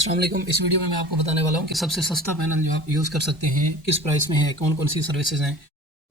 अस्सलाम वालेकुम। इस वीडियो में मैं आपको बताने वाला हूँ कि सबसे सस्ता पैनल जो आप यूज़ कर सकते हैं किस प्राइस में है, कौन कौन सी सर्विसेज हैं,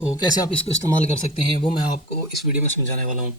तो कैसे आप इसको इस्तेमाल कर सकते हैं, वो मैं आपको इस वीडियो में समझाने वाला हूँ।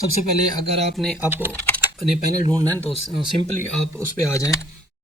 सबसे पहले अगर अपने पैनल ढूंढना है तो सिंपली आप उस पर आ जाएँ,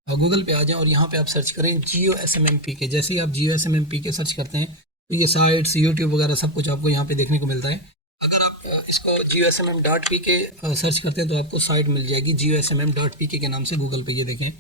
गूगल पे आ जाएँ और यहाँ पे आप सर्च करें जियो SMMPK। जैसे ही आप जियो SMMPK सर्च करते हैं तो ये साइट्स, यूट्यूब वगैरह सब कुछ आपको यहाँ पे देखने को मिलता है। अगर आप इसको GeoSMM.pk सर्च करते हैं तो आपको साइट मिल जाएगी GeoSMM.pk के नाम से। गूगल पे ये देखें,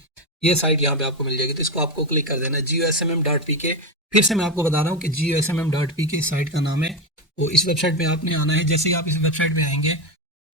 ये साइट यहाँ पे आपको मिल जाएगी, तो इसको आपको क्लिक कर देना है GeoSMM.pk। फिर से मैं आपको बता रहा हूँ कि GeoSMM.pk इस साइट का नाम है। तो इस वेबसाइट पे आपने आना है। जैसे ही आप इस वेबसाइट पे आएंगे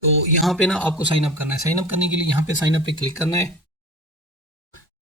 तो यहाँ पे ना आपको साइन अप करना है। साइन अप करने के लिए यहाँ पे साइन अप पे क्लिक करना है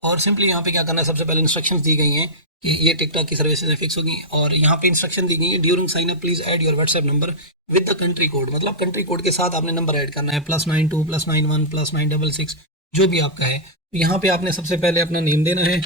और सिंपली यहाँ पे क्या करना है, सबसे पहले इंस्ट्रक्शंस दी गई हैं कि ये टिकटॉक की सर्विसेज फिक्स होगी और यहाँ पे इंस्ट्रक्शन दी गई है during sign up please add your WhatsApp number with the country code. मतलब कंट्री कोड के साथ आपने नंबर ऐड करना है, +92 +91 +966 जो भी आपका है। तो यहाँ पे आपने सबसे पहले अपना नेम देना है।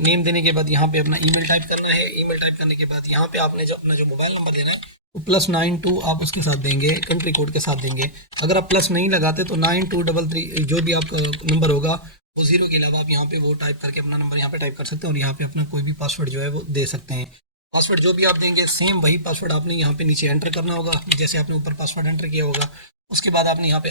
नेम देने के बाद यहाँ पे अपना ईमेल टाइप करना है। ईमेल टाइप करने के बाद यहाँ पे आपने जो अपना मोबाइल नंबर देना है तो +92 आप उसके साथ देंगे, कंट्री कोड के साथ देंगे। अगर आप प्लस नहीं लगाते तो 9233 जो भी आपका नंबर होगा वो 0 के अलावा आप यहाँ पे वो टाइप करके अपना नंबर यहाँ पे टाइप कर सकते हैं और यहाँ पे अपना कोई भी पासवर्ड जो है वो दे सकते हैं। पासवर्ड जो भी आप देंगे सेम वही पासवर्ड आपने यहाँ पे नीचे एंटर करना होगा, जैसे आपने ऊपर पासवर्ड एंटर किया होगा। उसके बाद आपने यहाँ पे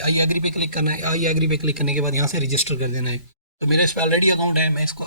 आई एग्री पे क्लिक करना है। आई एग्री पे क्लिक करने के बाद यहाँ से रजिस्टर कर देना है। तो मेरे इस पर ऑलरेडी अकाउंट है, मैं इसको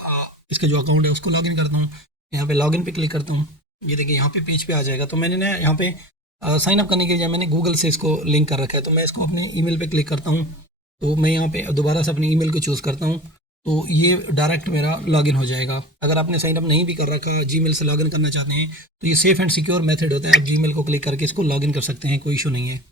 इसका जो अकाउंट है उसको लॉगिन करता हूँ। यहाँ पे लॉगिन पे क्लिक करता हूँ। ये देखिए यहाँ पे पेज पे आ जाएगा। तो मैंने ना यहाँ पे साइन अप करने के लिए मैंने गूगल से इसको लिंक कर रखा है, तो मैं इसको अपने ईमेल पे क्लिक करता हूँ। तो मैं यहाँ पे दोबारा से अपनी ईमेल को चूज़ करता हूँ तो ये डायरेक्ट मेरा लॉगिन हो जाएगा। अगर आपने साइन अप नहीं भी कर रखा, जीमेल से लॉगिन करना चाहते हैं तो ये सेफ़ एंड सिक्योर मेथड होता है। आप जीमेल को क्लिक करके इसको लॉगिन कर सकते हैं, कोई इशू नहीं है।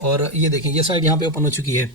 और ये देखें ये साइट यहाँ पे ओपन हो चुकी है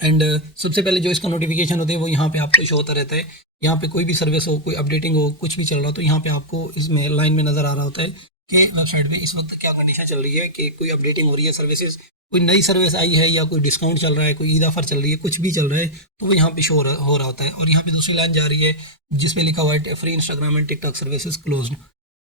एंड सबसे पहले जो इसका नोटिफिकेशन होता है वो यहाँ पे आपको शो होता रहता है। यहाँ पे कोई भी सर्विस हो, कोई अपडेटिंग हो, कुछ भी चल रहा हो तो यहाँ पे आपको इसमें लाइन में नज़र आ रहा होता है कि वेबसाइट पे इस वक्त क्या कंडीशन चल रही है, कि कोई अपडेटिंग हो रही है, सर्विसेज कोई नई सर्विस आई है या कोई डिस्काउंट चल रहा है, कोई ईद ऑफर चल रही है, कुछ भी चल रहा है तो वो यहाँ पे शो हो रहा होता है। और यहाँ पे दूसरी लाइन जा रही है जिसमें लिखा हुआ है free Instagram and TikTok services closed.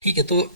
ठीक है, तो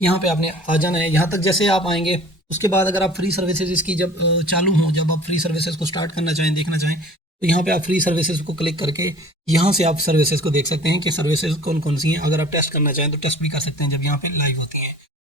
यहाँ पे आपने आ जाना है। यहाँ तक जैसे आप आएंगे उसके बाद अगर आप फ्री सर्विसेज इसकी जब चालू हों, जब आप फ्री सर्विसेज को स्टार्ट करना चाहें, देखना चाहें, तो यहाँ पे आप फ्री सर्विसेज को क्लिक करके यहाँ से आप सर्विसेज को देख सकते हैं कि सर्विसेज कौन कौन सी हैं। अगर आप टेस्ट करना चाहें तो टेस्ट भी कर सकते हैं जब यहाँ पे लाइव होती हैं।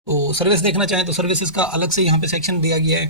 तो सर्विस देखना चाहें तो सर्विसेज का अलग से यहाँ पे सेक्शन दिया गया है।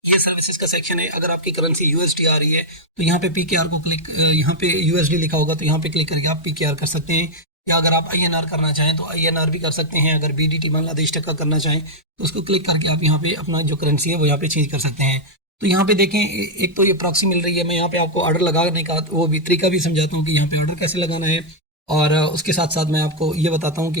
ये सर्विसेज का सेक्शन है। अगर आपकी करेंसी USD आ रही है तो यहाँ पे PKR को क्लिक, यहाँ पे USD लिखा होगा तो यहाँ पे क्लिक करके आप PKR कर सकते हैं। या अगर आप INR करना चाहें तो INR भी कर सकते हैं। अगर BDT बांग्लादेश टका करना चाहें तो उसको क्लिक करके आप यहाँ पे अपना जो करेंसी है वो यहाँ पे चेंज कर सकते हैं। तो यहाँ पे देखें एक तो ये प्रॉक्सी मिल रही है। मैं यहाँ पे आपको ऑर्डर लगाने का वो भी तरीका भी समझाता हूँ कि यहाँ पे ऑर्डर कैसे लगाना है और उसके साथ साथ मैं आपको ये बताता हूँ कि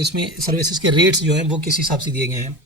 इसमें सर्विसेज के रेट्स जो हैं वो किस हिसाब से दिए गए हैं।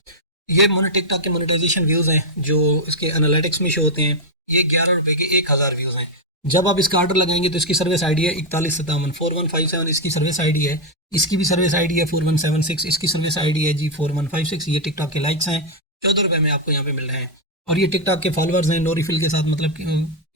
ये टिकटॉक के मोनेटाइजेशन व्यूज़ हैं जो इसके एनालिटिक्स में शो होते हैं। ये 11 रुपये के 1000 व्यूज़ हैं। जब आप इसका ऑर्डर लगाएंगे तो इसकी सर्विस आईडी है 4157 4157 इसकी सर्विस आईडी है। इसकी भी सर्विस आईडी है 4176 इसकी सर्विस आईडी है जी 4156। ये टिकटॉक के लाइक्स हैं, 14 रुपये में आपको यहाँ पे मिल रहे हैं। और ये टिकटॉक के फॉलोअर्स हैं नो रिफिल के साथ, मतलब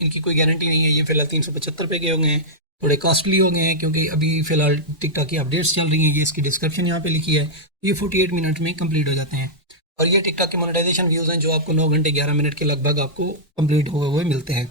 इनकी कोई गारंटी नहीं है। ये फिलहाल 375 रुपये के हो गए हैं, थोड़े कॉस्टली हो गए हैं क्योंकि अभी फिलहाल टिकटॉक की अपडेट्स चल रही हैं। ये इसकी डिस्क्रिप्शन यहाँ पे लिखी है। ये 48 मिनट में कंप्लीट हो जाते हैं। और ये टिकटॉक के मोनेटाइजेशन व्यूज़ हैं जो आपको 9 घंटे 11 मिनट के लगभग आपको कंप्लीट हुए हुए मिलते हैं।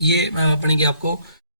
ये पड़ेंगे आपको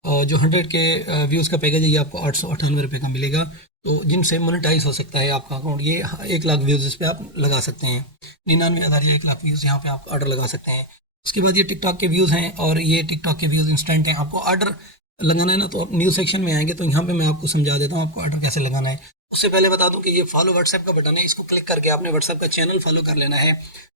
जो 100 के व्यूज़ का पैकेज है ये आपको 898 रुपये का मिलेगा। तो जिनसे मोनेटाइज हो सकता है आपका अकाउंट। ये 1 लाख व्यूज़ इस पर आप लगा सकते हैं। 99,000 या 1 लाख व्यूज़ यहाँ पे आप ऑर्डर लगा सकते हैं। उसके बाद ये टिकटॉक के व्यूज़ हैं और ये टिकटॉक के व्यूज़ इंस्टेंट हैं। आपको ऑर्डर लगाना है ना तो आप न्यू सेक्शन में आएंगे तो यहाँ पे मैं आपको समझा देता हूँ आपको ऑर्डर कैसे लगाना है। उससे पहले बता दूं कि ये फॉलो व्हाट्सएप का बटन है, इसको क्लिक करके आपने व्हाट्सएप का चैनल फॉलो कर लेना है,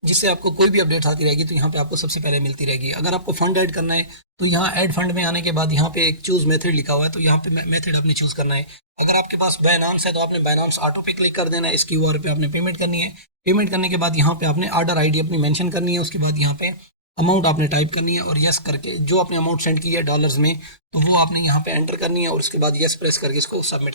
जिससे आपको कोई भी अपडेट आती रहेगी तो यहाँ पे आपको सबसे पहले मिलती रहेगी। अगर आपको फंड ऐड करना है तो यहाँ ऐड फंड में आने के बाद यहाँ पे एक चूज़ मेथड लिखा हुआ है, तो यहाँ पे मेथड आपने चूज़ करना है। अगर आपके पास बाइनांस है तो आपने बाइनांस ऑटो पे क्लिक कर देना है। इस QR पे आपने पेमेंट करनी है। पेमेंट करने के बाद यहाँ पे आपने ऑर्डर ID अपनी मेंशन करनी है। उसके बाद यहाँ पे अमाउंट आपने टाइप करनी है और यस करके जो आपने अमाउंट सेंड की है डॉलर्स में तो वो आपने यहाँ पे एंटर करनी है और उसके बाद यस प्रेस करके इसको सबमिट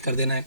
कर देना है।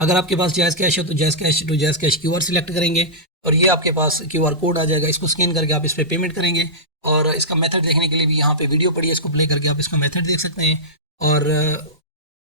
अगर आपके पास जैज़ कैश है तो जैज़ कैश QR सिलेक्ट करेंगे और ये आपके पास QR कोड आ जाएगा। इसको स्कैन करके आप इस पर पेमेंट करेंगे। और इसका मेथड देखने के लिए भी यहाँ पे वीडियो पड़ी है, इसको प्ले करके आप इसका मेथड देख सकते हैं। और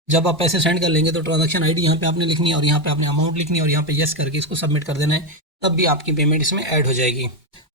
जब आप पैसे सेंड कर लेंगे तो ट्रांजैक्शन ID यहाँ पे आपने लिखनी है और यहाँ पे आपने अमाउंट लिखनी है और यहाँ पे यस करके इसको सबमिट कर देना है। तब भी आपकी पेमेंट इसमें ऐड हो जाएगी।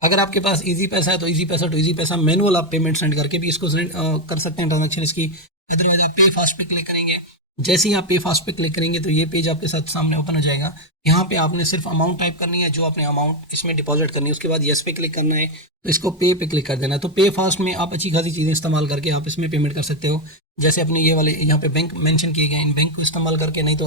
अगर आपके पास इजी पैसा है तो इजी पैसा टू इजी पैसा मैनुअल आप पेमेंट सेंड करके भी इसको सेंड कर सकते हैं ट्रांजेक्शन इसकी। अदरवाइज आप पे फास्ट पे क्लिक करेंगे। जैसे ही आप पे फास्ट पे क्लिक करेंगे तो ये पेज आपके साथ सामने ओपन हो जाएगा। यहाँ पे आपने सिर्फ अमाउंट टाइप करनी है, जो आपने अमाउंट इसमें डिपॉजिट करनी है, उसके बाद येस पे क्लिक करना है, तो इसको पे क्लिक कर देना है। तो पे फास्ट में आप अच्छी खासी चीज़ें इस्तेमाल करके आप इसमें पेमेंट कर सकते हो। जैसे अपने ये वाले यहाँ पे बैंक मेंशन किए गए, इन बैंक को इस्तेमाल करके, नहीं तो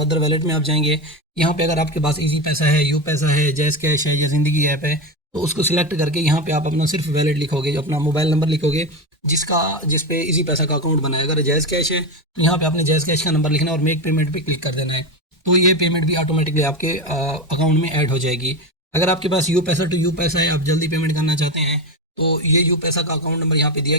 अदर वैलेट में आप जाएंगे। यहाँ पे अगर आपके पास इजी पैसा है, यू पैसा है, जैज़ कैश है या ज़िंदगी ऐप है, तो उसको सिलेक्ट करके यहाँ पे आप अपना सिर्फ वैलेट लिखोगे, अपना मोबाइल नंबर लिखोगे जिस पे इजी पैसा का अकाउंट बना है। अगर जैज़ कैश है तो यहाँ पे आपने जैज़ कैश का नंबर लिखना है और मेक पेमेंट पे क्लिक कर देना है। तो ये पेमेंट भी ऑटोमेटिकली आपके अकाउंट में ऐड हो जाएगी। अगर आपके पास यू पैसा टू यू पैसा है, आप जल्दी पेमेंट करना चाहते हैं, तो ये यू पैसा का अकाउंट नंबर यहाँ पे दिया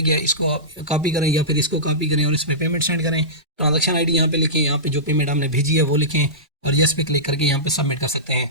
गया है, इसको आप कॉपी करें या फिर इसको कॉपी करें और इस पर पेमेंट सेंड करें। ट्रांजेक्शन आईडी यहाँ पे लिखें, यहाँ पे जो पेमेंट आपने भेजी है वो लिखें और यस पे क्लिक करके यहाँ पे सबमिट कर सकते हैं।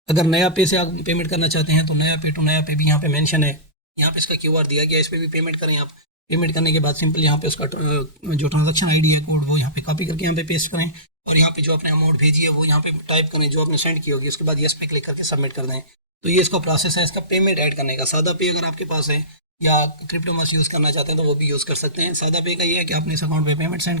अगर नया पे से आप पेमेंट करना चाहते हैं तो नया पे टू नया पे भी यहाँ पे मेंशन है। यहाँ पे इसका क्यूआर दिया गया है, इस पर भी पेमेंट करें आप। पेमेंट करने के बाद सिंपल यहाँ पे उसका जो ट्रांजेक्शन आईडी है कोड, वो यहाँ पे कॉपी करके यहाँ पे पेस्ट करें और यहाँ पे जो आपने अमाउंट भेजी है वो यहाँ पे टाइप करें जो आपने सेंड की होगी। उसके बाद यस पे क्लिक करके सबमिट कर दें। तो ये इसका प्रोसेस है इसका पेमेंट ऐड करने का। सादा पे अगर आपके पास है या क्रिप्टो मस्ट यूज़ करना चाहते हैं तो वो भी यूज़ कर सकते हैं। सादा पे का ये है कि आपने इस अकाउंट पे पेमेंट सेंड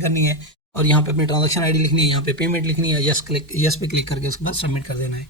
करनी है और यहाँ पे अपनी ट्रांजेक्शन आईडी लिखनी है, यहाँ पे पेमेंट लिखनी है, यस पे क्लिक करके उसके बाद सबमिट कर देना है।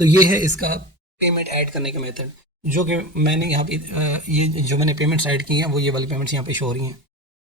तो ये है इसका पेमेंट ऐड करने का मेथड, जो कि मैंने यहाँ पे ये जो मैंने पेमेंट्स ऐड की हैं वो ये वाली पेमेंट्स यहाँ पे शो हो रही हैं।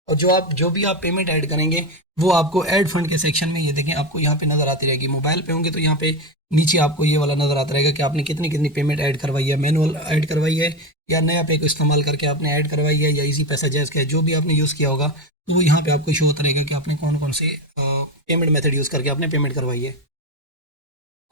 और जो भी आप पेमेंट ऐड करेंगे वो आपको ऐड फंड के सेक्शन में, ये देखें, आपको यहाँ पे नज़र आती रहेगी। मोबाइल पे होंगे तो यहाँ पे नीचे आपको ये वाला नज़र आता रहेगा कि आपने कितनी कितनी पेमेंट ऐड करवाई है, मैनुअल ऐड करवाई है या नया पे को इस्तेमाल करके आपने ऐड करवाई है या इजी पैसा जैज़ का जो भी आपने यूज़ किया होगा, तो वो यहाँ पे आपको शो होता रहेगा कि आपने कौन कौन से पेमेंट मेथड यूज़ करके आपने पेमेंट करवाई है।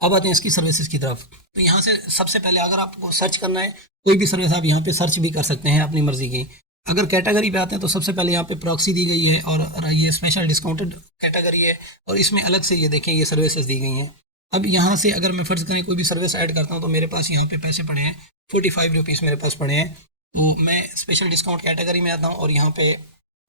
अब आते हैं इसकी सर्विसेज की तरफ। तो यहाँ से सबसे पहले अगर आपको सर्च करना है कोई भी सर्विस, आप यहाँ पे सर्च भी कर सकते हैं अपनी मर्जी की। अगर कैटेगरी पे आते हैं तो सबसे पहले यहाँ पे प्रॉक्सी दी गई है और ये स्पेशल डिस्काउंटेड कैटेगरी है और इसमें अलग से ये देखें ये सर्विसेज दी गई हैं। अब यहाँ से अगर मैं फ़र्ज़ करें कोई भी सर्विस ऐड करता हूँ तो मेरे पास यहाँ पे पैसे पड़े हैं 45 रुपीज़ मेरे पास पड़े हैं। तो मैं स्पेशल डिस्काउंट कैटेगरी में आता हूँ और यहाँ पे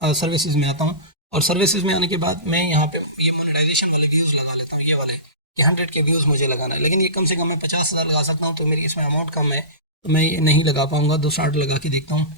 सर्विसेज में आता हूँ और सर्विसेज में आने के बाद मैं यहाँ पे ये मोनेटाइजेशन वाले व्यूज़ लगा लेता हूँ, ये वाले कि 100 के व्यूज़ मुझे लगाना है, लेकिन ये कम से कम मैं 50,000 लगा सकता हूँ, तो मेरी इसमें अमाउंट कम है तो मैं ये नहीं लगा पाऊँगा। दूसरा आर्ट लगा के देखता हूँ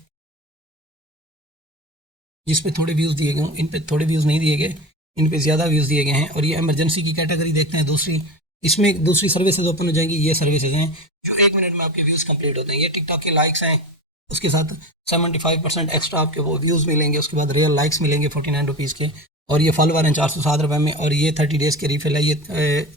जिस पे थोड़े व्यूज़ दिए गए हों, इन पे थोड़े व्यूज़ नहीं दिए गए, इन पे ज़्यादा व्यूज़ दिए गए हैं। और ये इमरजेंसी की कैटेगरी देखते हैं दूसरी, इसमें दूसरी सर्विसेज ओपन हो जाएंगी। ये सर्विसेज हैं जो 1 मिनट में आपके व्यूज़ कंप्लीट होते हैं। ये टिकटॉक के लाइक्स हैं, उसके साथ 75% एक्स्ट्रा आपके वो व्यूज़ मिलेंगे, उसके बाद रियल लाइक्स मिलेंगे 49 रुपीज़ के, और ये फॉलोवर हैं 407 रुपये में, और ये 30 डेज़ के रिफिल है, ये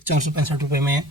465 रुपये में है।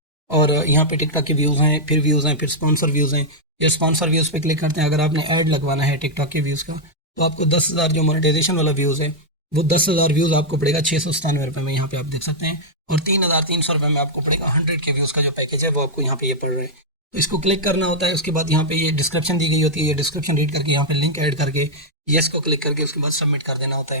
और यहाँ पे टिकटॉक के व्यूज़ हैं, फिर व्यूज़ हैं, फिर स्पॉन्सर व्यूज़ हैं। ये स्पॉन्सर व्यूज़ पे क्लिक करते हैं। अगर आपने ऐड लगवाना है टिकटॉक के व्यूज़ का तो आपको 10,000 जो मोनेटाइजेशन वाला व्यूज़ है वो 10,000 व्यूज़ आपको पड़ेगा 697 रुपये में, यहाँ पे आप देख सकते हैं। और 3,300 रुपये में आपको पड़ेगा 100 के व्यूज़ का जो पैकेज है वो आपको यहाँ पे ये पड़ रहा है। तो इसको क्लिक करना होता है। उसके बाद यहाँ पे ये डिस्क्रिप्शन दी गई होती है, ये डिस्क्रिप्शन रीड करके यहाँ पे लिंक ऐड करके येस को क्लिक करके उसके बाद सबमिट कर देना होता है।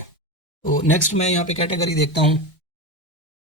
तो नेक्स्ट मैं यहाँ पे कैटेगरी देखता हूँ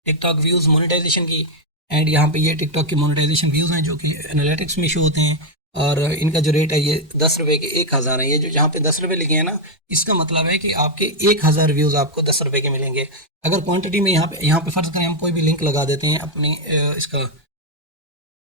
टिकटॉक व्यूज़ मोनेटाइजेशन की, एंड यहाँ पे ये टिकटॉक के मोनेटाइजेशन व्यूज़ हैं जो कि एनालिटिक्स में शो होते हैं, और इनका जो रेट है ये 10 रुपये के 1,000 है। ये जो यहाँ पे 10 रुपये लिखे हैं ना, इसका मतलब है कि आपके 1,000 व्यूज़ आपको 10 रुपये के मिलेंगे। अगर क्वांटिटी में यहाँ पे फ़र्ज़ करें हम कोई भी लिंक लगा देते हैं अपने इसका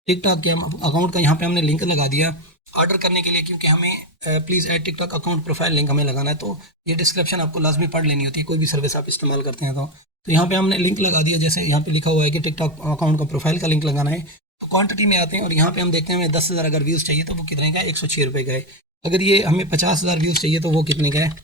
टिकटॉक के अकाउंट का, यहाँ पे हमने लिंक लगा दिया ऑर्डर करने के लिए, क्योंकि हमें please add TikTok account profile link हमें लगाना है, तो ये डिस्क्रिप्शन आपको लाजमी पढ़ लेनी होती है कोई भी सर्विस आप इस्तेमाल करते हैं। तो यहाँ पे हमने लिंक लगा दिया, जैसे यहाँ पे लिखा हुआ है कि टिकटॉक अकाउंट का प्रोफाइल का लिंक लगाना है। तो क्वांटिटी में आते हैं और यहाँ पे हम देखते हैं हमें 10,000 अगर व्यूज़ चाहिए तो वो कितने का है, 106 रुपये का है। अगर ये हमें 50,000 व्यूज़ चाहिए तो वो कितने का है,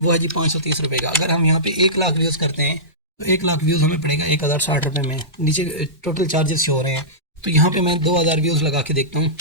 वो है जी 530 रुपये का। अगर हम यहाँ पे 1 लाख व्यूज़ करते हैं तो 1 लाख व्यूज़ हमें पड़ेगा 1,060 रुपये में। नीचे टोटल चार्जेस शो हो रहे हैं। तो यहाँ पे मैं 2,000 व्यूज़ लगा के देखता हूँ।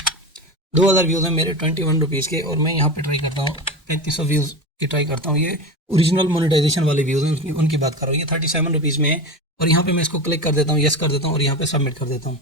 2,000 व्यूज़ हैं मेरे 21 रुपीज़ के, और मैं यहाँ पे ट्राई करता हूँ 3500 व्यूज़ की ट्राई करता हूँ। ये ओरिजिनल मोनेटाइजेशन वाले व्यूज़ हैं, उनकी बात कर रहा हूँ। ये 37 रुपीज़ में है, और यहाँ पे मैं इसको क्लिक कर देता हूँ, येस कर देता हूँ और यहाँ पे सबमिट कर देता हूँ।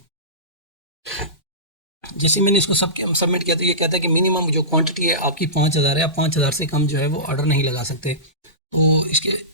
जैसे मैंने इसको सबमिट किया तो ये कहता है कि मिनिमम जो क्वांटिटी है आपकी 5,000 है, आप 5,000 से कम जो है वो ऑर्डर नहीं लगा सकते। तो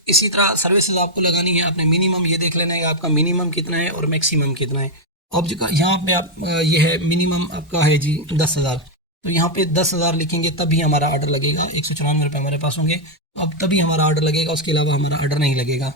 इसी तरह सर्विसेज आपको लगानी है, आपने मिनिमम ये देख लेना है कि आपका मिनिमम कितना है और मैक्सिमम कितना है। अब जो यहाँ पे आप ये है मिनिमम आपका है जी 10,000, तो यहाँ पे 10,000 लिखेंगे तभी हमारा ऑर्डर लगेगा। 194 रुपये हमारे पास होंगे, अब तभी हमारा ऑर्डर लगेगा, उसके अलावा हमारा ऑर्डर नहीं लगेगा।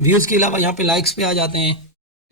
व्यूज़ के अलावा यहाँ पे लाइक्स पे आ जाते हैं।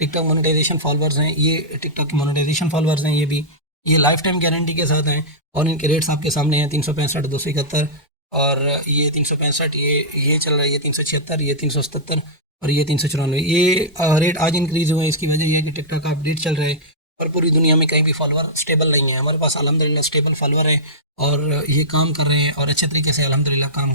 टिकटॉक मोनेटाइजेशन फॉलोअर्स हैं, ये टिकटॉक के मोनेटाइजेशन फॉलोअर्स हैं, ये भी ये लाइफ टाइम गारंटी के साथ हैं। और इनके रेट्स आपके सामने हैं, 365, 271, और ये 365, ये चल रहा है, ये 376, ये 377, और ये 394। ये रेट आज इंक्रीज़ हुए हैं। इसकी वजह यह है कि टिकटॉक का अपडेट चल रहे हैं, और पूरी दुनिया में कहीं भी फॉलोअर स्टेबल नहीं है। हमारे पास अल्हम्दुलिल्लाह स्टेबल फॉलोअर हैं, और ये काम कर रहे हैं, और अच्छे तरीके से अल्हम्दुलिल्लाह काम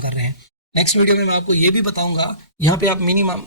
कर रहे हैं। नेक्स्ट वीडियो में मैं आपको ये भी बताऊंगा, यहाँ पे आप मिनिमम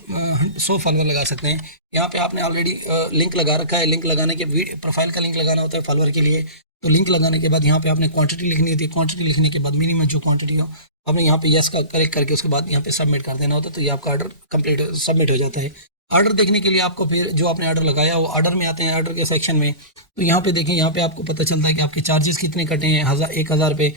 100 फॉलोअर लगा सकते हैं। यहाँ पे आपने ऑलरेडी लिंक लगा रखा है। लिंक लगाने के प्रोफाइल का लिंक लगाना होता है फॉलोअर के लिए। तो लिंक लगाने के बाद यहाँ पे आपने क्वांटिटी लिखनी होती है। क्वांटिटी लिखने के बाद मिनिमम जो क्वांटिटी हो आपने यहाँ पे यस का करेक्ट करके उसके बाद यहाँ पे सबमिट कर देना होता है। तो ये आपका ऑर्डर कंप्लीट सबमिट हो जाता है। ऑर्डर देखने के लिए आपको फिर जो आपने ऑर्डर लगाया वो ऑर्डर में आते हैं, ऑर्डर के सेक्शन में। तो यहाँ पे देखें, यहाँ पे आपको पता चलता है कि आपके चार्जेस कितने कटे हैं। 1000 पे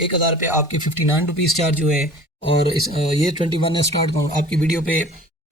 1000 पे आपके 59 रुपीज़ चार्ज हुए हैं। और ये 21 है स्टार्ट काउंट। आपकी वीडियो पे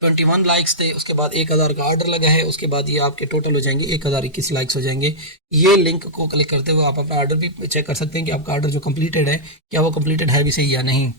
21 लाइक्स थे, उसके बाद 1000 का ऑर्डर लगा है, उसके बाद ये आपके टोटल हो जाएंगे 1021 लाइक्स हो जाएंगे। ये लिंक को क्लिक करते हुए आप अपना ऑर्डर भी चेक कर सकते हैं कि आपका ऑर्डर जो कंप्लीटेड है, क्या वो कंप्लीटेड है भी सही या नहीं।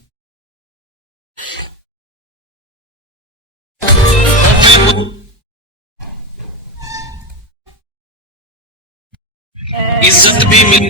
इज्जत भी मिल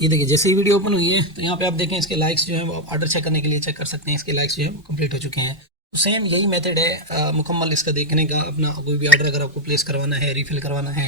ये देखिए, जैसे ही वीडियो ओपन हुई है तो यहाँ पे आप देखें इसके लाइक्स जो हैं वो आप ऑर्डर चेक करने के लिए चेक कर सकते हैं। इसके लाइक्स जो है वो कंप्लीट हो चुके हैं। तो सेम यही मेथड है मुकम्मल इसका देखने का। अपना कोई भी ऑर्डर अगर आपको प्लेस करवाना है, रिफ़िल करवाना है,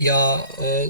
या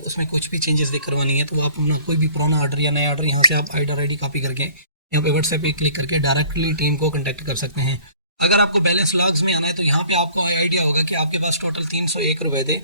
उसमें कुछ भी चेंजेस देख करवानी है, तो आप अपना कोई भी पुराना ऑर्डर या नया ऑर्डर यहाँ से आप ऑर्डर आईडी कॉपी करके यहाँ पे व्हाट्सएप पे क्लिक करके डायरेक्टली टीम को कॉन्टैक्ट कर सकते हैं। अगर आपको बैलेंस लॉग्स में आना है तो यहाँ पे आपको आइडिया होगा कि आपके पास टोटल 301 रुपये थे।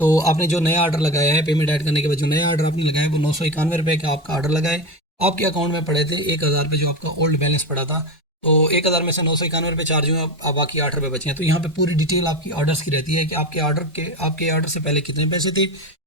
तो आपने जो नया ऑर्डर लगाया है, पेमेंट ऐड करने के बाद जो नया ऑर्डर आपने लगाया है वो 991 रुपये का आपका ऑर्डर लगाए। आपके अकाउंट में पड़े थे 1000 रुपये जो आपका ओल्ड बैलेंस पड़ा था। तो 1000 में से 991 रुपये चार्ज हुए, अब बाकी 8 रुपये बचे हैं। तो यहाँ पे पूरी डिटेल आपकी ऑर्डर्स की रहती है कि आपके ऑर्डर से पहले कितने पैसे थे।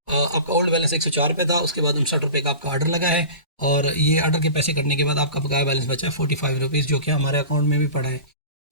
आपका ओल्ड बैलेंस 104 रुपये था, उसके बाद 59 रुपये का आपका ऑर्डर लगा है, और ये ऑर्डर के पैसे कटने के बाद आपका बकाया बैलेंस बचा है 45 रुपीज़, जो कि हमारे अकाउंट में भी पड़ा है।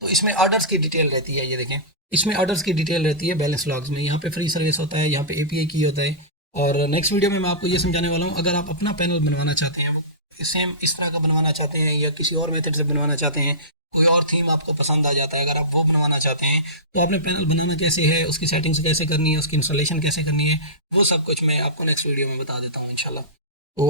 तो इसमें ऑर्डर्स की डिटेल रहती है, ये देखें, इसमें ऑर्डर्स की डिटेल रहती है बैलेंस लॉग्स में। यहाँ पे फ्री सर्विस होता है, यहाँ पे एपीआई की होता है। और नेक्स्ट वीडियो में मैं आपको ये समझाने वाला हूँ, अगर आप अपना पैनल बनवाना चाहते हैं, वो सेम इस तरह का बनवाना चाहते हैं या किसी और मेथड से बनवाना चाहते हैं, कोई और थीम आपको पसंद आ जाता है, अगर आप वो बनवाना चाहते हैं, तो आपने पैनल बनाना कैसे है, उसकी सेटिंग्स कैसे करनी है, उसकी इंस्टॉलेशन कैसे करनी है, वो सब कुछ मैं आपको नेक्स्ट वीडियो में बता देता हूँ इंशाल्लाह। तो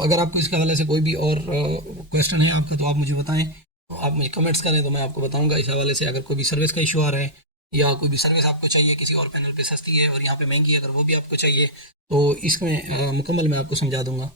अगर आपको इसके हवाले से कोई भी और क्वेश्चन है आपका तो आप मुझे बताएं, तो आप मुझे कमेंट्स करें तो मैं आपको बताऊंगा इस हवाले से। अगर कोई भी सर्विस का इशू आ रहा है या कोई भी सर्विस आपको चाहिए किसी और पैनल पे सस्ती है और यहाँ पे महंगी है, अगर वो भी आपको चाहिए तो इसमें मुकम्मल मैं आपको समझा दूंगा।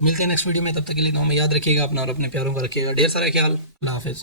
मिलते हैं नेक्स्ट वीडियो में, तब तक के लिए दुआ में याद रखिएगा अपना और अपने प्यारों का रखिएगा ढेर सारा ख्याल। अल्लाह हाफिज़।